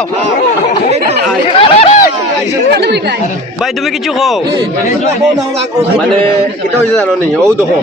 দেখাও ভাই তুমি কিছু কও মানে এটা হইছে জানো নি ও দেখো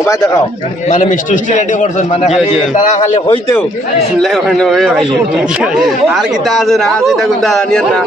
ওবাই দেখাও মানে মিষ্টি মিষ্টি রেডি করছেন মানে তারা খালি হইতেও বিসমিল্লাহির রহমানির রহিম আইলি আর কিতা আছে না আছে এটা কোনটা জানিয়েন না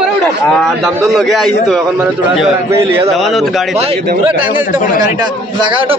আর দাম তো লগে আইছি তো এখন মানে তোরা রাখবে লিয়া যাও দাওয়ানো গাড়ি থেকে দেবো পুরো টাইম দিতে কোন গাড়িটা জায়গাটা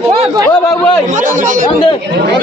ও ভাই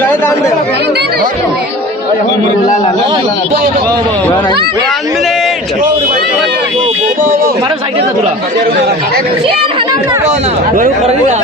গাড়ি দাম দে 1 মিনিট মারো সাইডে যা তোরা চেয়ার হানাও না বড় করে দিলা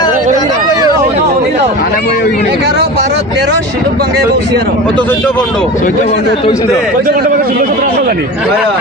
11 12 13 শিলুক বাঙ্গে বসিয়ারো কত 14 বন্ড 14 বন্ধ তুইছ 14 বন্ধ করে 16 17 আমরা জানি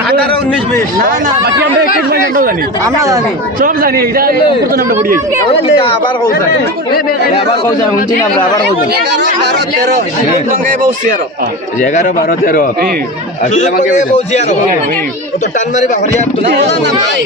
18 19 20 না না বাকি আমরা 21 মাস আমরা জানি আমরা জানি সব জানি এটা কত নামটা পড়ি আবার কইছা আবার কইছা হুনছি না আমরা আবার কইছা 11 12 13 শিলুক বাঙ্গে বসিয়ারো 11 12 13 শিলুক বাঙ্গে বসিয়ারো তো টান মারি বাহরিয়া তো না ভাই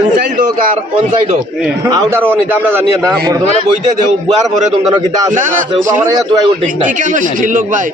ইনসাইড দো কার অনসাইড দো আউটার অন এটা আমরা জানি না বর্তমানে বইতে দেও বুয়ার পরে তোমরা কিতা আছে না আছে বাহরিয়া তুই আইও ঠিক না ইকানো শিলুক ভাই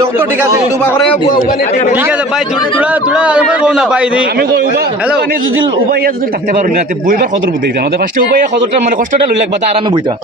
লোক তো ঠিক আছে কিন্তু বাহরিয়া উগানি ঠিক আছে ভাই তোরা আরেকবার কও না ভাই দি আমি কই উবা হ্যালো মানে যদি উবাইয়া যদি থাকতে পারো না তে বইবার কদর বুঝাই দাও আমাদের ফার্স্টে উবাইয়া কদরটা মানে কষ্টটা লই লাগবা তা আরামে বইতা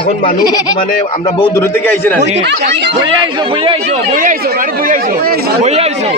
এখন মানুষ মানে আমরা বহু দূর থেকে আইছি না বই আইছো বাড়ি বই আইছো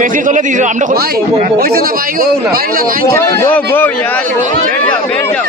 বেশি চলে দিছো আমরা হইছে না ভাই ভাই না বো यार बैठ जाओ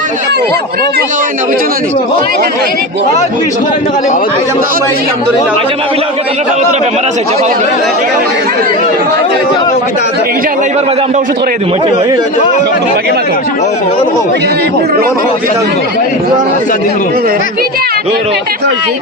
না বুঝছো না নি আচ্ছা ভাবি লোকে তোমরা পাওয়া বেমার আছে ইনশাআল্লাহ এবার বাদে আমরা ওষুধ করে দিই মইতে ভাই বাকি মাত্র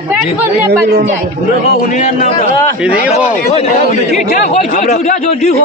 পেট বলতে পারি যাই উনিয়ার নামটা এদিকে কও কি ঠিক হইছে দুটা জলদি হো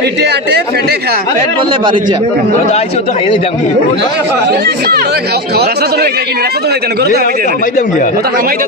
পিঠে আটে ফেটে খা পেট বললে বাড়ি যা আইছো তো খাইয়ে দিতাম রাস্তা তো নাই কিনি রাস্তা তো নাই দেন গরতে খাই দেন ওটা খামাই তো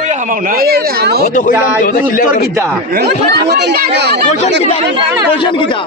ওয়া হামাও না ও তো কইলাম তো ক্লিয়ার কিটা কোশ্চেন কিটা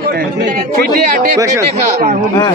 পিঠে আটে ফেটে খা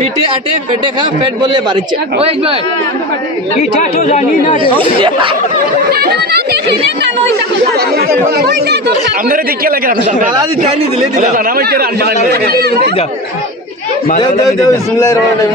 পিঠে আটে ফেটে খা পেট বললে বাড়ি যা ওই ভাই কি চাটো জানি না আপনারা দেখিয়ে লাগে মালাদি চাইনি দিলে দিলা আমি কেন আনজানা দেও বিসমিল্লাহির রহমানির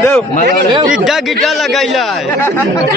রহিম দেও গিড্ডা লাগাইলা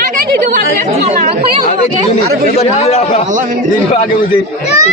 আগে দিদু বাড়ি চালা কইয়া আরে কইছো আল্লাহ দিন আগে বুঝে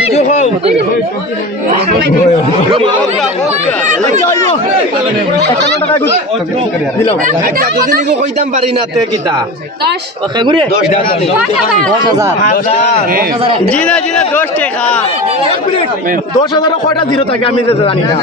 কিছু খাও দিলাম একটা দুদিন কো কইতাম পারি না তে কিতা 10 খাগুরে 10 টাকা 10000 জি না 10 টাকা 10,000 কয়টা জিরো থাকে আমি তো জানি না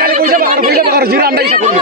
খালি পয়সা পাকার জিরো আমরা হিসাব করি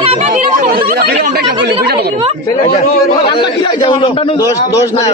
জিরো আমরা হিসাব করি পয়সা পাকার আমরা কি আইতা 10 না 11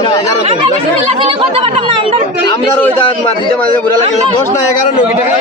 আমরা ওইটা মাটিতে মাঝে বুড়া লাগে 10 না 11 নকি টাকা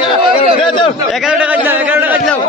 11 টাকা দিলাম 11 টাকা দিলাম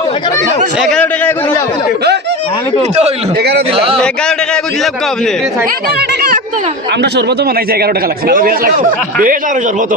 11 দিলাম 11 টাকা দিলাম কো আপনি 11 টাকা লাগতো না আমরা শরবত বানাইছি 11 টাকা লাগছে আর বেশ লাগছে বেশ আর শরবত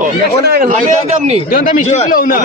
আমি একদম নি দেন আমি শিখলো না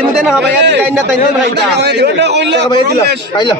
তুমি দেন হাবাই আদি কাইন না তাইন ভাইটা এটা কইলে হাবাই দিলা আইলা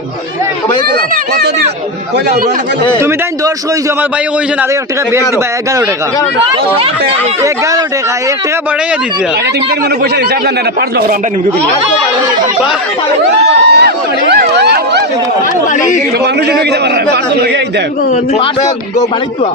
হাবাই দিলা কত দিলা কইলা তুমি তাই 10 কইছো আমার ভাই কইছো না 1 টাকা বেগ দিবা 11 টাকা 11 টাকা 1 টাকা বাড়াইয়া দিছে আগে তুমি তাই মনে পয়সা হিসাব জানেন না 5 লাখ আমরা নিমকে দিলাম মানুষ এনে কি যাবার 5 লগে আইতা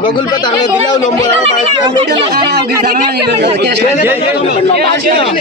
গুগল পে তাহলে দিলাও নম্বর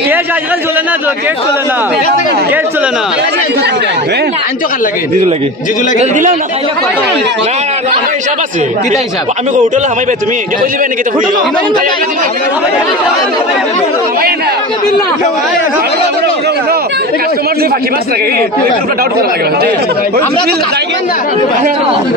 কেস আজকাল চলে না তো কেস চলে না হ্যাঁ আনতো কার লাগে জিজু লাগে দিলাম না না হিসাব আছে কিটা হিসাব আমি কো হোটেল হামাই ভাই তুমি কে কইলিবে নাকি তো কাস্টমার যে বাকি মাস লাগে এই পুরো ডাউট করা লাগে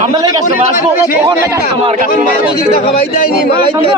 আমরা লাগে কাস্টমার আসবো কোন কাস্টমার দিদা খাবাই যায়নি মালাই দিলা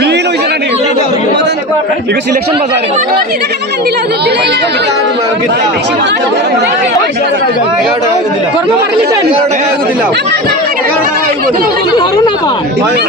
বিল হইছে না নি ইগো সিলেকশন বাজারে করবো পারলি তো দিলাম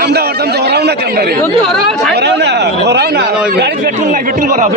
আমরা অর্থম ধরাও না আমরা রে ধরাও না গাড়ি পেট্রোল নাই পেট্রোল ভরাও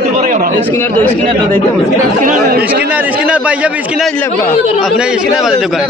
না স্ক্যানার দাও দেখে স্কিনার পাই যাবে স্কিনার দিলাম আপনার স্কিনার বাজে দোকান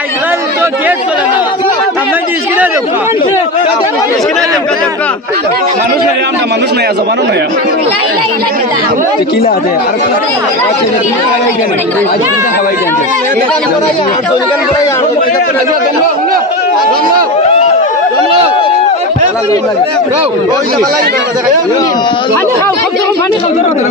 আজকাল তো কেস চলে না আপনার স্কিনার মানুষ নাই আমরা মানুষ নাই জমানো নাই কিলা আছে আর খাওয়াই দেন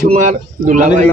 তোমার দুলাভাই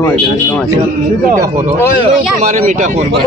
তোমারে মিটা করবা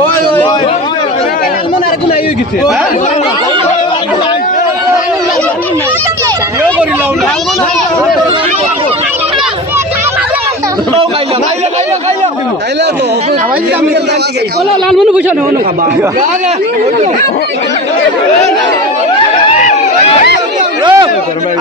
লালমনু বুঝো না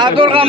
আগর কাম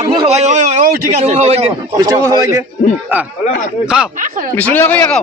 আপনি খাওয়াই ও ঠিক আছে খাওয়াই দে মিষ্টি খাওয়াই দে খাও বিসমিল্লাহ কইয়া খাও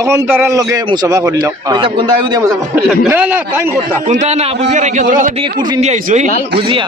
এখন তারার লগে মুসাফা করিল পয়সা কোনটা আইও দিয়া মুসাফা না না টাইম করতা কোনটা না বুঝিয়া রাখি তোর দিকে কুটফিন দিয়ে আইছো বুঝিয়া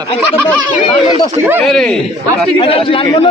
এরে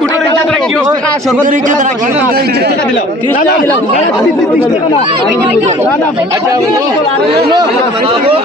কুটর ইজ্জত রাখিও সর্বদের ইজ্জত রাখি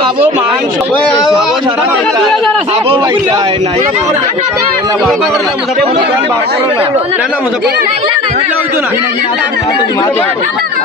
আবো মান সবাই আবো সারা আবো ভাইটা নাই না না মুসাফা হইতো না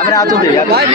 আমরা আতো দে ভাই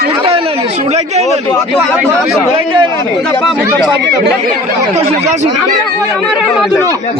সুড়াই না সুড়াই কে না সুড়াই কে না তো সুজা সুড়া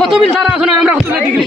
কত বিল তারা আছে না আমরা কত ডিগ্রি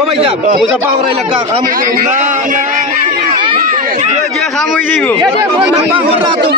ও ভাই যা মুসাফা করাই লাগা কাম না না যে কাম হই যাইবো মুসাফা করা তো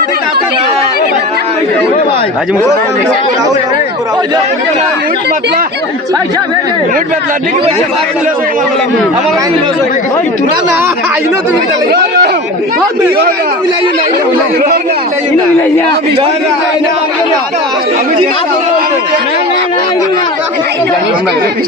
আজ মুসাফা মুট বাতলা মুট বাতলা দিকে বসে মারলে আমার আইন লস হয় না না আইনো তুমি তাহলে আমি জি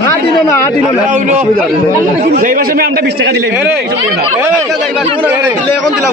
না দিনো না যাইবার সময় আমরা 20 টাকা দিলে দিলে এখন দিলাম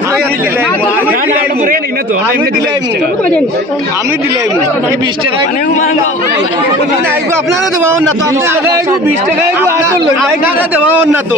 আমি দিলাই আমি দিলাই 20 টাকা আপনারা দেবো না তো 20 টাকা আপনারা দেবো না তো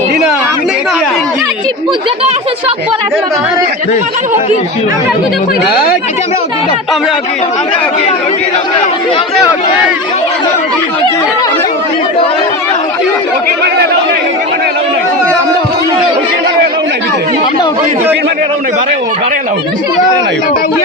আপনি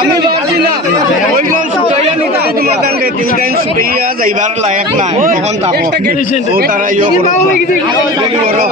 আমি বলছি না ওইজন সুতাইয়া নিতে তোমার দান দে 3 দিন সুতাইয়া যাইবার লায়ক না এখন তাকো ও তারা ইও করো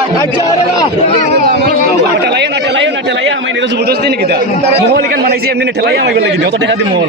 ঠেলাইয়া আমি নিজে জবরদস্তি নাকি তা মোহল এখান বানাইছি এমনি ঠেলাইয়া আমি লাগি অত টাকা দি মোহল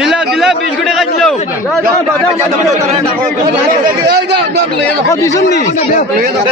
দিলা 20 কোটি টাকা দিলো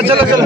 চলো চলো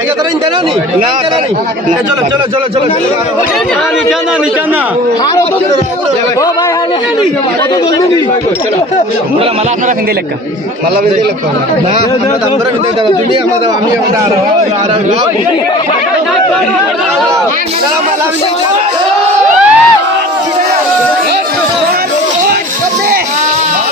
আগে তারা ইন্টারভিউ নি না চলো চলো চলো চলো নিচানা ও ভাই হালে কত জলদি চলো মালা আপনারা ফিন্দে লেখা মালা বিন্দে লক্ষ না আমরা দামরা বিন্দে দাও তুমি আমাদের আমি আমরা আর মালা বিন্দে